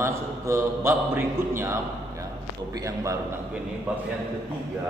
masuk ke bab berikutnya, ya, topik yang baru. Nah, ini bab yang ketiga,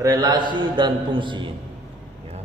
relasi dan fungsi. Ya.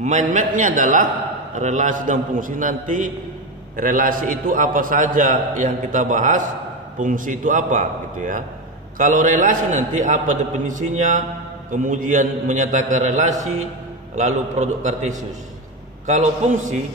Mind map-nya adalah relasi dan fungsi. Nanti relasi itu apa saja yang kita bahas, fungsi itu apa, gitu ya. Kalau relasi nanti apa definisinya, kemudian menyatakan relasi, lalu produk Kartesius. Kalau fungsi,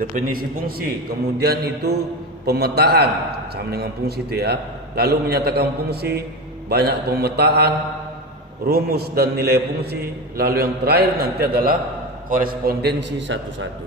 definisi fungsi, kemudian itu pemetaan sama dengan fungsi itu ya. Lalu menyatakan fungsi, banyak pemetaan, rumus dan nilai fungsi. Lalu yang terakhir nanti adalah korespondensi satu-satu.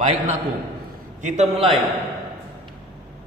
Baik nakku, kita mulai.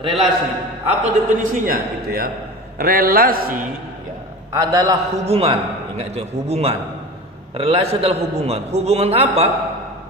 Relasi, apa definisinya gitu ya? Relasi ya, adalah hubungan. Ingat itu, hubungan. Relasi adalah hubungan. Hubungan apa?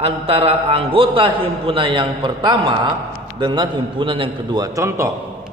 Antara anggota himpunan yang pertama dengan himpunan yang kedua. Contoh,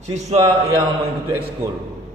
siswa yang mengikuti ekskul,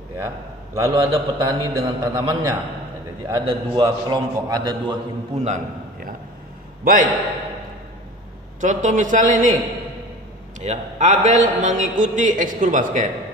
ya. Lalu ada petani dengan tanamannya. Ya, jadi ada dua kelompok, ada dua himpunan. Ya. Baik. Contoh misalnya ini, ya, Abel mengikuti ekskul basket.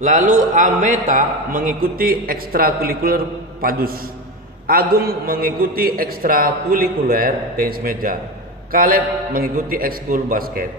Lalu Ameta mengikuti ekstrakurikuler padus. Agung mengikuti ekstrakurikuler tenis meja. Caleb mengikuti ekskul basket.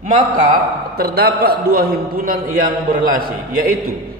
Maka terdapat dua himpunan yang berrelasi, yaitu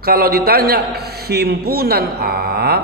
kalau ditanya himpunan A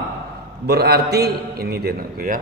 berarti ini dia nak ya.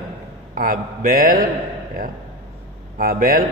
Abel ya. Abel.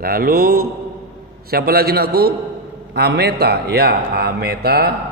Lalu siapa lagi nakku? Ameta ya, Ameta.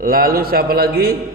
Lalu siapa lagi?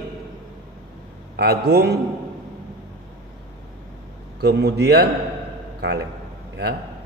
Agung. Kemudian Caleb ya.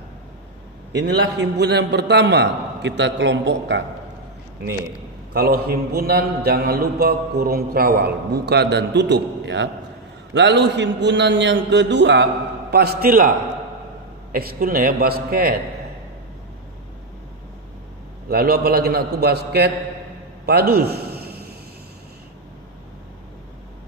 Inilah himpunan yang pertama kita kelompokkan. Nih, kalau himpunan jangan lupa kurung krawal, buka dan tutup ya. Lalu himpunan yang kedua pastilah ekskulnya ya, basket. Lalu apalagi nakku? Basket padus.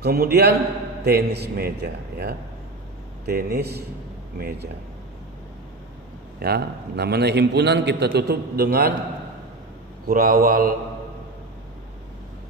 Kemudian tenis meja ya. Tenis meja. Ya, namanya himpunan kita tutup dengan kurawal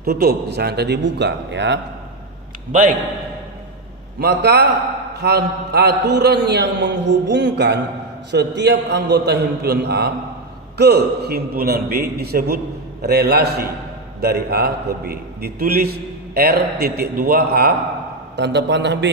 tutup, di sana tadi buka ya. Baik. Maka aturan yang menghubungkan setiap anggota himpunan A ke himpunan B disebut relasi dari A ke B. Ditulis R.2A tanda panah B.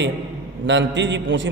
Nanti di fungsi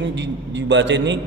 dibaca ini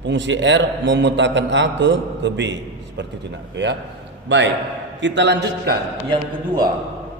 fungsi R memetakan A ke B. Seperti itu nak ya. Baik, kita lanjutkan. Yang kedua,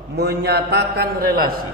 menyatakan relasi.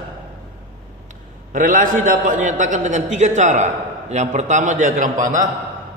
Relasi dapat dinyatakan dengan tiga cara. Yang pertama diagram panah.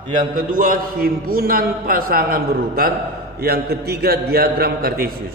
Yang kedua himpunan pasangan berurutan, yang ketiga diagram Kartesius.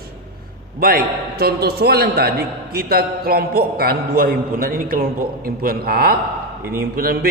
Baik, contoh soal yang tadi kita kelompokkan dua himpunan. Ini kelompok himpunan A, ini himpunan B.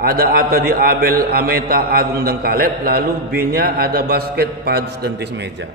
Ada A tadi Abel, Ameta, Agung dan Caleb. Lalu B-nya ada basket, padus dan tenis meja.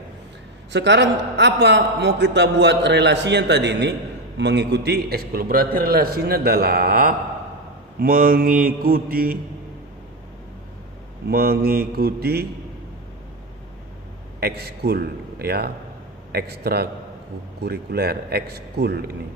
Sekarang apa mau kita buat relasinya tadi ini? Mengikuti ekskul. Berarti relasinya adalah mengikuti ekskul ya, ekstrakurikuler, ekskul ini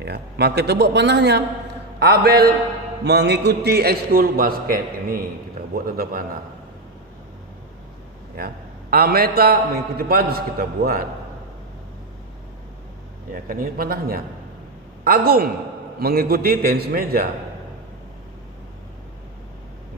ya. Maka kita buat panahnya. Abel mengikuti ekskul basket, ini kita buat tanda panah ya. Ameta mengikuti padus, kita buat ya kan, ini panahnya. Agung mengikuti tenis meja,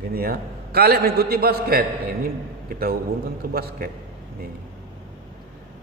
gini ya. Caleb mengikuti basket, ini kita hubungkan ke basket nih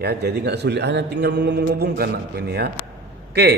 ya. Jadi nggak sulit, hanya tinggal menghubungkan ini ya. Oke,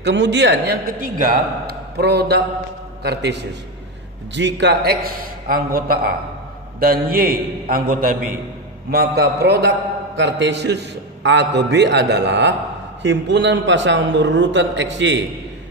kemudian yang ketiga produk Kartesius. Jika X anggota A dan Y anggota B, maka produk Kartesius A ke B adalah himpunan pasangan berurutan XY.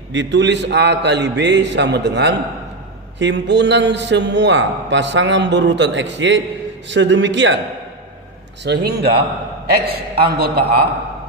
Ditulis A kali B sama dengan himpunan semua pasangan berurutan XY sedemikian sehingga X anggota A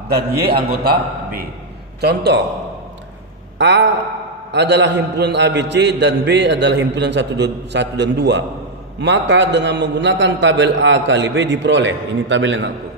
dan Y anggota B. Contoh, A adalah himpunan ABC dan B adalah himpunan 1 dan 2. maka dengan menggunakan tabel A kali B diperoleh. Ini tabel yang aku.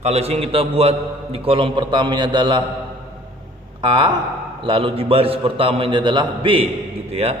Kalau sini kita buat di kolom pertama ini adalah A, lalu di baris pertama ini adalah B, gitu ya.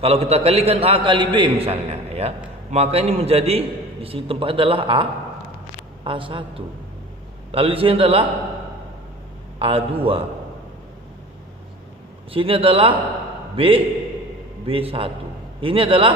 Kalau kita kalikan A kali B misalnya, ya, maka ini menjadi di sini tempat adalah A1. Lalu di sini adalah A2. Sini adalah B1. Ini adalah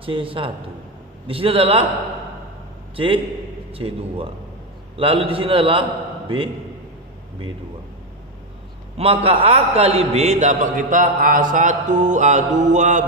C1. Di sini adalah C2. Lalu di sini adalah B2. Maka A kali B dapat kita A1, A2,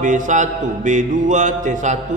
B1, B2, C1,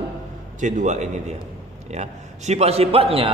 C2. Ini dia, ya. Sifat-sifatnya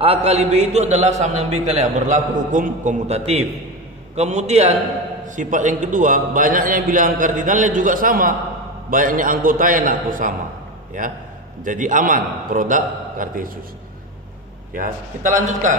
A kali B itu adalah sama dengan B kali A, berlaku hukum komutatif. Kemudian sifat yang kedua, banyaknya bilangan kardinalnya juga sama, banyaknya anggotanya nak sama, ya. Jadi aman produk Kartesius. Ya, kita lanjutkan.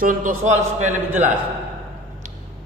Contoh soal supaya lebih jelas.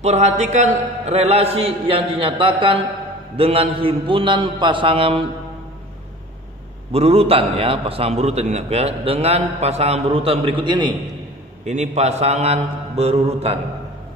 Perhatikan relasi yang dinyatakan dengan himpunan pasangan berurutan, ya, pasangan berurutan ini, ya, dengan pasangan berurutan berikut ini. Ini pasangan berurutan.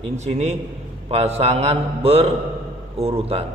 Ini sini pasangan berurutan.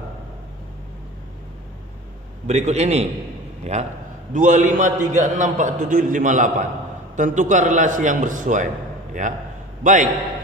Berikut ini, ya. 25, 36, 47, 58. Tentukan relasi yang bersesuai, ya. Baik.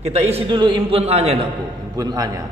Kita isi dulu himpunan A-nya, nakku. Himpunan A-nya.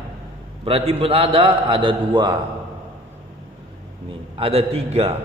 Berarti himpunan A ada 2. Nih, ada 3.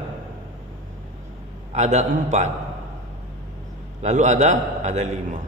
Ada 4. Lalu ada 5.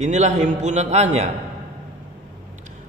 Inilah himpunan A-nya.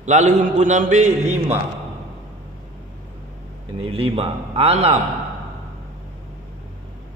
Lalu himpunan B 5. Ini 5, A6,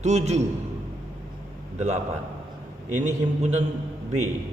7, 8. Ini himpunan B.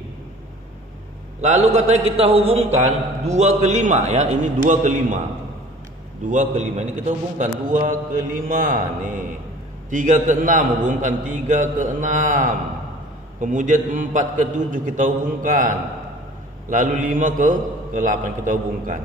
Lalu katanya kita hubungkan 2 ke 5, ya. Ini 2 ke 5. 2 ke 5 ini kita hubungkan 2 ke 5 nih. 3 ke 6 hubungkan 3 ke 6. Kemudian 4 ke 7 kita hubungkan. Lalu 5 ke 8 kita hubungkan.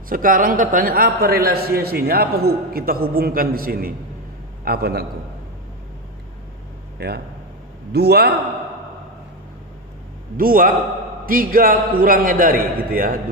Sekarang katanya apa relasinya sini? Apa kita hubungkan di sini? Apa nakku? Ya. 3 kurangnya dari, gitu ya. 3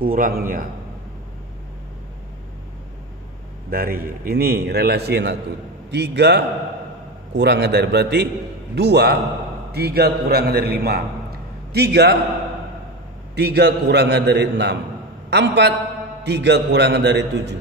kurangnya dari. Ini relasi nakku. 3 kurangnya dari berarti 3 kurangnya dari 5. 3 kurangnya dari 6. 4 3 kurangnya dari 7.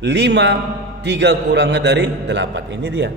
5 3 kurangnya dari 8. Ini dia.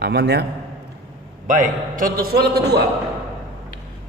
Aman, ya? Baik, contoh soal kedua.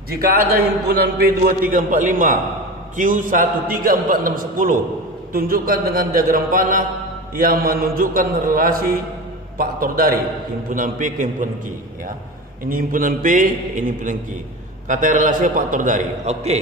Jika ada himpunan P 2, 3, 4, 5, Q 1, 3, 4, 6, 10, tunjukkan dengan diagram panah yang menunjukkan relasi faktor dari himpunan P ke himpunan Q, ya. Ini himpunan P, ini himpunan Q. Kata relasi faktor dari. Oke.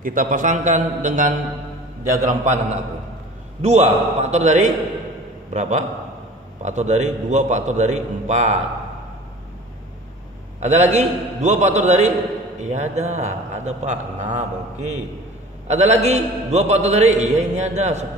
Kita pasangkan dengan diagram panah aku. 2 faktor dari berapa? Faktor dari 2 faktor dari 4. Ada lagi? 2 faktor dari? Iya ada Pak. 6, oke. Ada lagi? 2 faktor dari? Iya ini ada 10.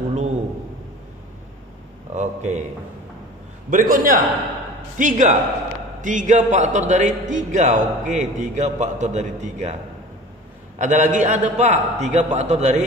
Oke. Berikutnya 3 faktor dari 3. Oke, 3 faktor dari 3. Ada lagi? Ada Pak. 3 faktor dari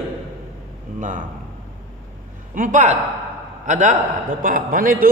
6. 4. Ada Pak. Mana itu?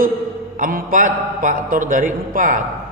4 faktor dari 4.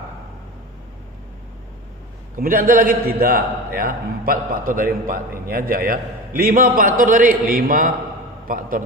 Kemudian ada lagi? Tidak, ya. 4 faktor dari 4. Ini aja, ya. 5 faktor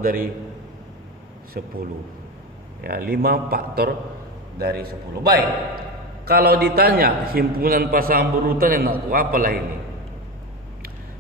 dari 10. Ya, 5 faktor dari 10. Baik. Kalau ditanya himpunan pasangan berurutan yang nak apalah ini?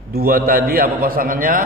2 tadi apa pasangannya?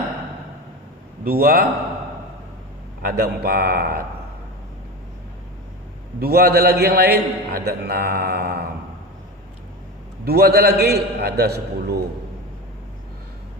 2 ada 4. 2 ada lagi yang lain? Ada 6. 2 ada lagi? Ada 10.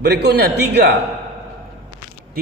Berikutnya 3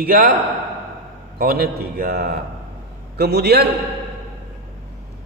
kawannya 3. Kemudian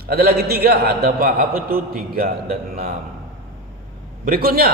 ada lagi 3? Ada Pak. Apa itu? 3 dan 6. Berikutnya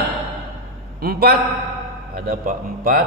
4? Ada Pak. 4.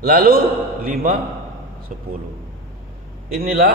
Lalu 5, 10. Inilah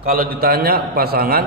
kalau ditanya pasangan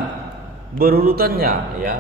berurutannya ya.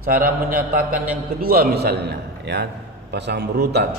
Cara menyatakan yang kedua misalnya ya, pasangan berurutan.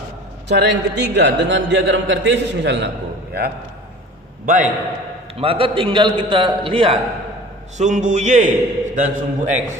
Cara yang ketiga dengan diagram kartesis misalnya aku ya. Baik, maka tinggal kita lihat sumbu Y dan sumbu X.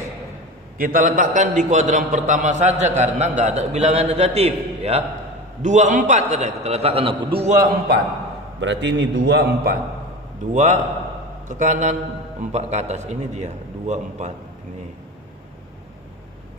Kita letakkan di kuadran pertama saja karena nggak ada bilangan negatif ya. 24 kada kita letakkan aku 24. Berarti ini 24. 2 ke kanan, 4 ke atas. Ini dia 24 ini.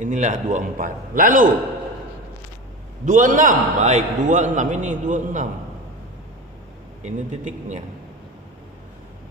Inilah 24. Lalu 26. Baik, 26 ini 26. Ini titiknya.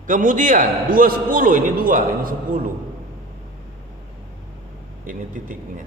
Kemudian 210 ini 2, ini 10. Ini titiknya.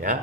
Ya.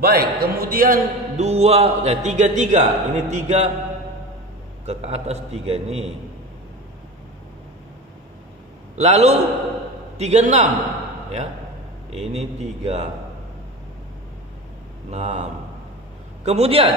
Baik, kemudian 2 ya 33. Ini 3 ke atas 3 ini. Lalu 36 ya. Ini 3 6. Kemudian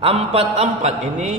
44 ini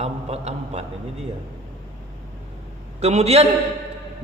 44 ini dia. Kemudian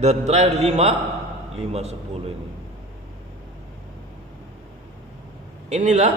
dan terakhir 5 10 ini. Inilah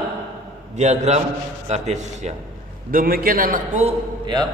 diagram kartesia. Demikian anakku ya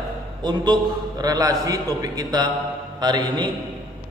untuk relasi topik kita hari ini.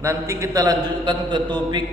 Nanti kita lanjutkan ke topik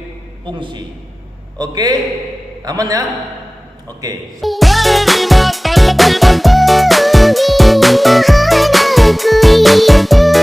fungsi. Oke? Aman ya? Oke.